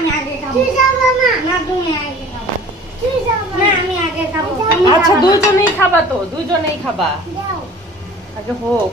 আমি আগে খাবো। তুই যাবে না? না তুমি আগে খাবো। তুই যাবে না? আমি আগে খাবো। আচ্ছা দুইজনেই খাবা তো, দুইজনেই খাবা। দাও। আগে হোক।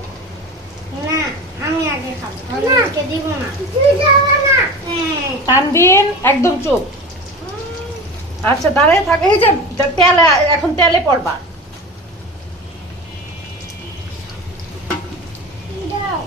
না আমি আগে খাবো। আমাকে দিব না। তুই যাবে না? হ্যাঁ। তানদিন একদম চুপ। আচ্ছা দাঁড়ায় থাক, এই যে তেলে এখন তেলে পড়বা। দাও।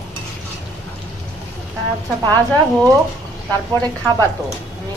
আচ্ছা ভাজা হোক, তারপরে খাবা তো। আমি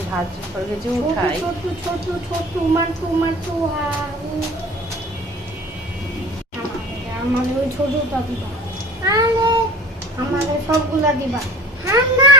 ভেজে উঠাই। ছোট ছোট ছোট মাটু মাটু আমাদের ওই ছোটটা দিবা। আমাদের সবগুলা দিবা। হ্যাঁ না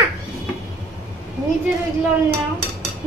নিজের ওইগুলো নাও,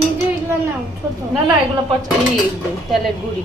নিজের ওইগুলো নাও ছোট। না না এগুলো তেলের গুঁড়ি,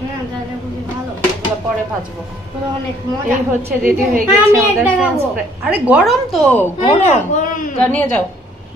হ্যাঁ তাহলে খুবই ভালো। এগুলো পরে ভাজবো। পুরো অনেক মজা। এই হচ্ছে রেডি হয়ে গেছে আমি আমাদের একটা ফ্রেঞ্চ খাবো। ফ্রাই। আরে গরম তো, গরম। গরম যা নিয়ে যাও,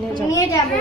নিয়ে যাও। নিয়ে যাবো।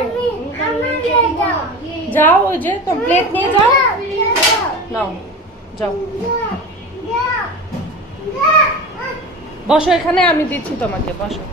যাও ওই যে তোর প্লেট নিয়ে যাও। নাও যাও, বসো এখানে, আমি দিচ্ছি তোমাকে, বসো।